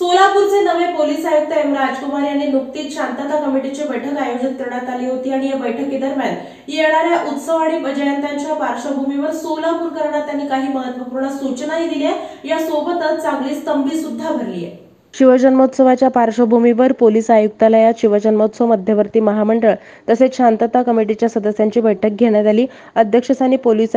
सोलापूरचे नवे पोलीस आयुक्त एम राजकुमार यांनी नुकतीच शांतता कमिटीची बैठक आयोजित करण्यात आली होती आणि या बैठकीदरम्यान येणाऱ्या उत्सव आणि जयंत्यांच्या पार्श्वभूमीवर सोलापूरकरांना त्यांनी काही महत्त्वपूर्ण सूचनाही दिल्या। यासोबतच चांगली स्तंभी सुद्धा भरली आहे। शिवजन्मोत्सवाच्या पार्श्वभूमीवर पोलीस आयुक्तालयात शिवजन्मोत्सव मध्यवर्ती महामंडळ तसेच शांतता कमिटीच्या सदस्यांची बैठक घेण्यात आली। अध्यक्षस्थानी पोलीस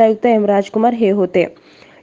आयुक्त एम राजकुमार हे होते।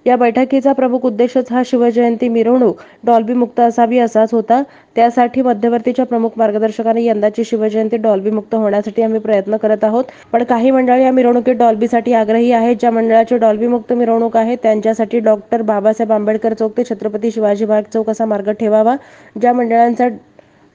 या बैठकीचा प्रमुख उद्देशच हा शिवजयंती मिरवणूक डॉल्बी मुक्त असावी असाच होता। त्यासाठी मध्यवर्तीच्या प्रमुख मार्गदर्शकांनी यंदाची शिवजयंती डॉल्बी मुक्त होण्यासाठी आम्ही प्रयत्न करत आहोत, पण काही मंडळी या मिरवणुकीत डॉल्बीसाठी आग्रही आहेत। ज्या मंडळाची डॉल्बी मुक्त मिरवणूक आहे त्यांच्यासाठी डॉक्टर बाबासाहेब आंबेडकर चौक ते छत्रपती शिवाजी महाराज चौक असा मार्ग ठेवावा। ज्या मंडळांचा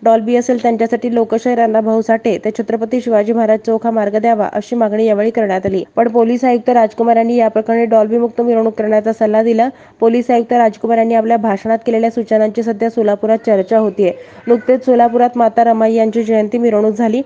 डॉल्बी असेल त्यांच्यासाठी लोकशाही राणाभाऊ साठे ते छत्रपती शिवाजी महाराज चौक हा मार्ग द्यावा अशी मागणी यावेळी करण्यात आली। पण पोलीस आयुक्त राजकुमार यांनी या प्रकरणी डॉल्बी मुक्त मिरवणूक करण्याचा सल्ला दिला। पोलीस आयुक्त राजकुमार यांनी आपल्या भाषणात केलेल्या सूचनांची सध्या सोलापुरात चर्चा होतीये। नुकतेच सोलापुरात माता रमाई यांची जयंती मिरवणूक झाली।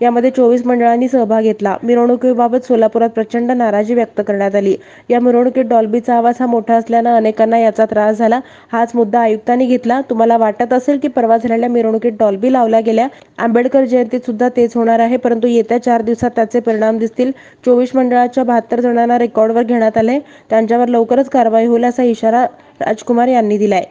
यामध्ये 24 मंडळांनी सहभाग घेतला। मिरवणुकीबाबत सोलापुरात प्रचंड नाराजी व्यक्त करण्यात आली। या मिरवणुकीत डॉल्बीचा आवाज हा मोठा असल्यानं अनेकांना याचा त्रास झाला। हाच मुद्दा आयुक्तांनी घेतला। तुम्हाला वाटत असेल की परवा झालेल्या मिरवणुकीत डॉल्बी लावल्या गेल्या, आंबेडकर जयंतीत सुद्धा तेच होणार आहे, परंतु येत्या 4 दिवसात त्याचे परिणाम दिसतील। 24 मंडळाच्या 72 जणांना रेकॉर्डवर घेण्यात आले, त्यांच्यावर लवकरच कारवाई होईल असा इशारा राजकुमार यांनी दिलाय।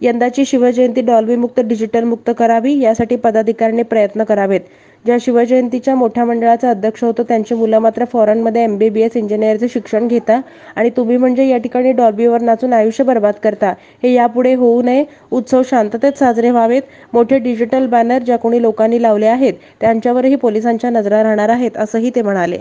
यंदाची शिवजयंती डॉल्बी मुक्त डिजिटल मुक्त करावी यासाठी पदाधिकाऱ्यांनी प्रयत्न करावेत। ज्या शिवजयंतीच्या मोठ्या मंडळाचा अध्यक्ष होतो त्यांची मुलं मात्र फॉरेनमध्ये MBBS इंजिनिअरचे शिक्षण घेता आणि तुम्ही म्हणजे या ठिकाणी डॉल्बीवर नाचून आयुष्य बर्बाद करता। हे यापुढे होऊ नये। उत्सव शांततेत साजरे व्हावेत। मोठे डिजिटल बॅनर ज्या कोणी लोकांनी लावले आहेत त्यांच्यावरही पोलिसांच्या नजरा राहणार आहेत असंही ते म्हणाले।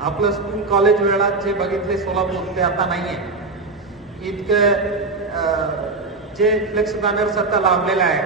आपलं स्कूल कॉलेज वेळात जे बघितले सोलापूर ते आता नाहीये। इतकं जे फ्लेक्स बॅनर्स आता लावलेले आहे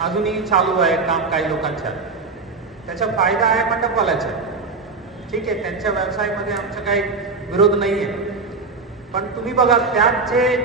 अजूनही चालू आहे काम काही लोकांच्या। त्याचा फायदा आहे मंडपवाल्याचा, ठीक आहे, त्यांच्या व्यवसायामध्ये आमचा काही विरोध नाहीये। पण तुम्ही बघा त्यात जे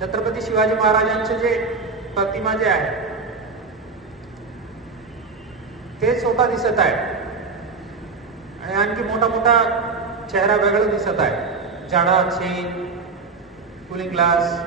छत्रपती शिवाजी महाराजांचे जे प्रतिमा जे आहे ते स्वतः दिसत आहे आणि आणखी मोठा मोठा चेहरा वेगळा दिसत आहे। जाडा चेन, कूलिंग ग्लास,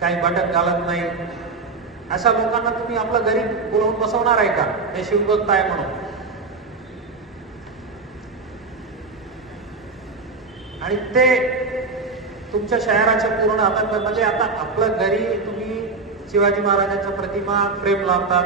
काही बटन घालत नाही, अशा लोकांना तुम्ही आपल्या घरी बोलवून बसवणार आहे का? हे शिवभक्त आहे म्हणून। आणि ते तुमच्या शहराच्या पूर्ण म्हणजे आता आपल्या घरी तुम्ही शिवाजी महाराजांच्या प्रतिमा फ्रेम लावतात,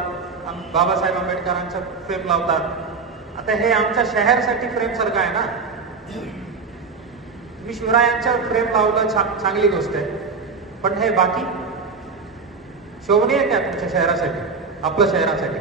बाबासाहेब आंबेडकरांचा फ्रेम लावतात। आता हे आमच्या शहरासाठी फ्रेम सारखं आहे ना। तुम्ही शिवरायांच्या फ्रेम लावलं चांगली गोष्ट आहे, पण हे बाकी शोभनीय आहे का तुमच्या शहरासाठी, आपल्या शहरासाठी?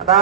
आता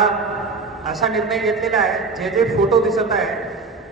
असा निर्णय घेतलेला आहे, जे जे फोटो दिसत आहे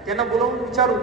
त्यांना बोलवून विचारू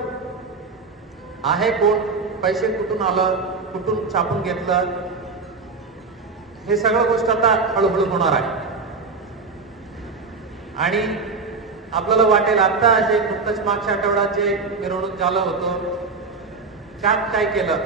आहे कोण, पैसे कुठून आलं, कुठून छापून घेतलं, हे सगळं गोष्ट आता हळूहळू होणार आहे। आणि आपल्याला वाटेल आता जे नुकतंच मागच्या आठवड्यात जे मिरवणूक झालं होतं त्यात काय केलं,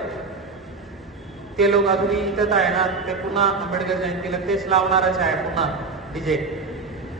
ते लोक अजूनही इथंच आहे ना, ते पुन्हा आंबेडकर जयंतीला तेच लावणारच आहे, पुन्हा डीजे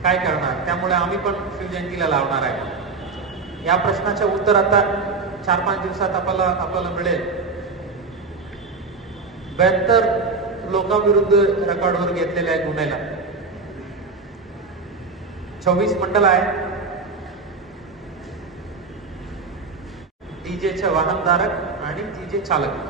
काय करणार? त्यामुळे आम्ही पण शिवजयंतीला लावणार आहे। या प्रश्नाचं उत्तर आता 4-5 दिवसात आपल्याला मिळेल। 72 लोकांविरुद्ध रेकॉर्डवर घेतलेल्या गुन्ह्याला 24 मंडळ आहे। डीजेचे वाहनधारक आणि डीजे चालक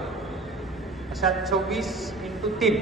अशा 24x3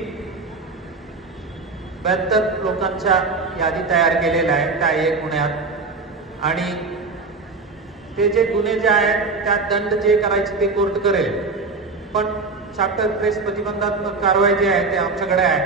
72 लोकांच्या यादी तयार केलेल्या आहे त्या एक गुन्ह्यात। आणि ते जे गुन्हे जे आहेत त्यात दंड जे करायचे ते कोर्ट करेल, पण चॅप्टर प्रेस प्रतिबंधात्मक कारवाई जे आहे ते आमच्याकडे आहे।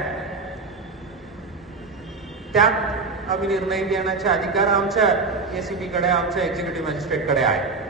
त्यात आम्ही निर्णय घेण्याचे अधिकार आमच्या ACP कडे, आमच्या एक्झिक्युटिव्ह मॅजिस्ट्रेट कडे आहे।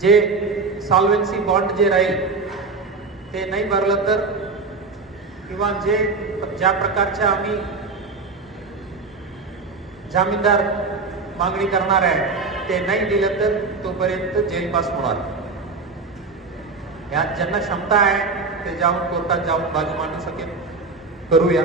जे सॉल्व्हन्सी बॉन्ड जे राहील ते नाही भरलं तर, किंवा ज्या प्रकारच्या आम्ही जामीनदार मागणी करणार आहे ते नाही दिलं तर तोपर्यंत जेलपास होणार। यात ज्यांना क्षमता आहे ते जाऊन कोर्टात जाऊन बाजू मांडू शकेल, करूया।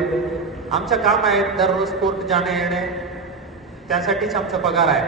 आमचं काम आहे दररोज कोर्ट जाणे येणे, त्यासाठीच आमचा पगार आहे,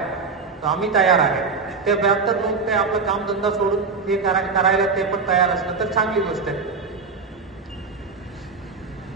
तर आम्ही तयार आहे। ते 72 लोक ते आपलं कामधंदा सोडून हे करायला ते पण तयार असलं तर चांगली गोष्ट आहे.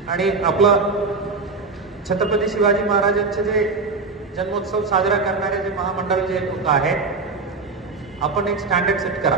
आणि आपलं छत्रपती शिवाजी महाराजांचे जे जन्मोत्सव साजरा करणारे जे महामंडळ जे लोक आहे, आपण एक स्टँडर्ड सेट करा.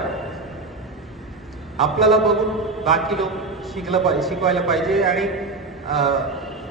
आपल्याला बघून बाकी लोक शिकवायला पाहिजे आणि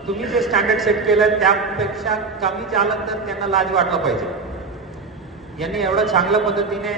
तुम्ही जे स्टँडर्ड सेट केलं त्यापेक्षा कमी झालं तर त्यांना लाज वाटलं पाहिजे. यांनी एवढं चांगल्या पद्धतीने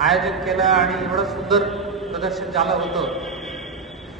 आयोजन केलं आणि एवढं सुंदर प्रदर्शन झालं होतं,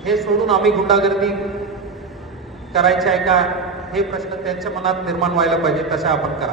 हे सोडून आम्ही गुंडागर्दी करायचे आहे का हे प्रश्न त्यांच्या मनात निर्माण व्हायला पाहिजे. तसं आपण करा.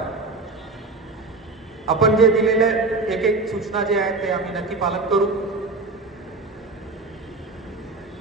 आपण जे दिलेले एक एक सूचना जे आहेत ते आम्ही नक्की पालन करू.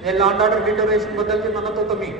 हे लॉ अँड ऑर्डर डिटोरेशन बद्दल जे म्हणत होतो मी,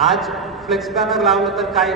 आज फ्लेक्स बॅनर लावलं तर काय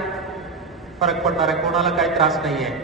फरक पडणार आहे? कोणाला काही त्रास नाही आहे.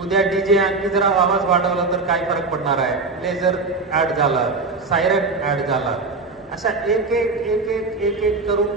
उद्या डीजे आणखी जरा आवाज वाढवला तर काय फरक पडणार आहे? लेझर ऍड झाला, सायरन ऍड झाला, अशा एक एक एक एक एक एक करून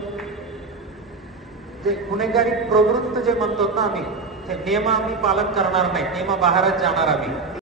जे गुन्हेगारी प्रवृत्त जे म्हणतो ना आम्ही, ते नियम आम्ही पालन करणार नाही, नियमाबाहेरच जाणार आम्ही.